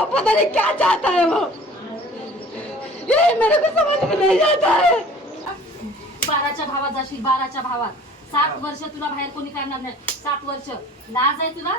वो, पता नहीं क्या चाहता है वो, ये मेरे को समझ में नहीं आता है। 12च्या भावात जाशील, 12च्या भावात 7 वर्ष तुला बाहेर कोणी काढणार नाही. 7 वर्ष लाज आहे तुला.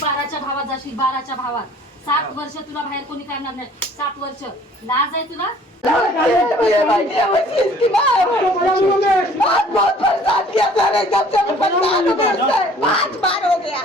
12च्या भावात जाशील, 12च्या भावात 7 वर्ष तुला बाहेर कोणी काढणार नाही. 7 वर्ष लाज आहे तुला. इसकी माँ है वो, बहुत परेशान किया सर, जब से मैं परेशान हूँ घर से, 5 बार हो गया।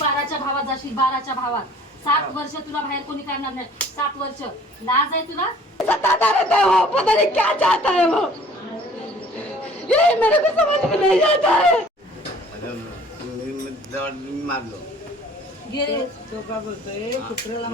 12च्या भावात जाशील, 12च्या भावात 7 वर्ष तुला बाहेर कोणी काढणार नाही. 7 वर्ष लाज आहे तुला. सताता रहता है वो, पता नहीं क्या चाहता है वो, ये मेरे को समझ में नहीं आता है। मारलो गेले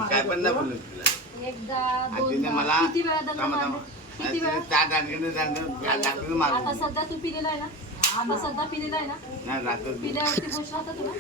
काय पण नाही बोललो तिला. एकदा आणि तिने दोनदा मला किती वेळा दगड मारले? किती वेळा? त्या मारलो आता सध्या तू पिलेला आहे ना. आता सध्या पिलेला आहे ना. नाही राहतो पिल्यावरती गोष्ट राहतं तुला.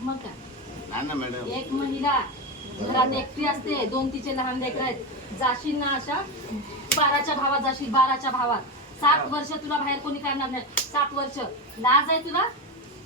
मग काय नाही ना मॅडम. एक महिला घरात एकटी असते, 2 तिचे लहान लेकरं आहेत. जाशील ना अशा 12च्या भावात जाशील, 12च्या भावात 7 वर्ष तुला बाहेर कोणी काढणार नाही. 7 वर्ष लाज आहे तुला.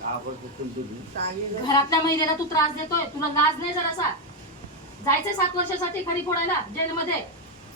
घरातल्या महिलेला तू त्रास देतोय, तुला लाज नाही जरासा. जायचंय 7 वर्षासाठी खडी फोडायला जेलमध्ये.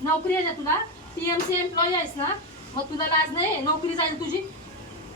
नोकरी आहे ना तुला, PMC एम्प्लॉई आहेस ना, मग तुला लाज नाही. नोकरी जाईल तुझी,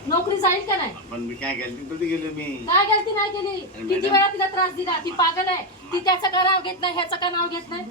नोकरी जाईल का नाही. पण मी काय गलती थोडी गेलो मी. काय गलती नाही केली. किती वेळा तिला त्रास दिला. ती पागल आहे. ती त्याचं का नाव घेत नाही, ह्याचं का नाव घेत नाही,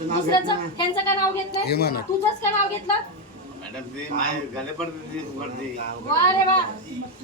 दुसऱ्याचं ह्यांचं का नाव घेत नाही, तुझंच का नाव घेतलं. मॅडम ती माझ्या गले पडते. वा रे वा,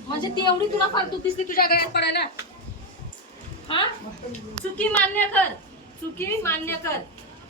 म्हणजे ती एवढी तुला फालतू दिसली तुझ्या गळ्यात पडायला. हा, चुकी मान्य कर, चुकी मान्य कर.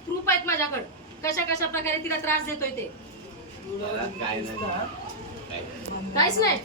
प्रूफ आहेत माझ्याकडे कशा कशा प्रकारे तिला त्रास देतोय ते. काय नाही काहीच नाही.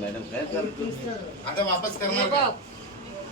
मॅडम काय करतो आता वापस हे करणार बघ,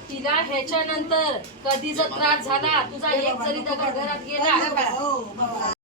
तिला ह्याच्यानंतर कधी जर त्रास झाला, तुझा एक जरी दगड घरात गेला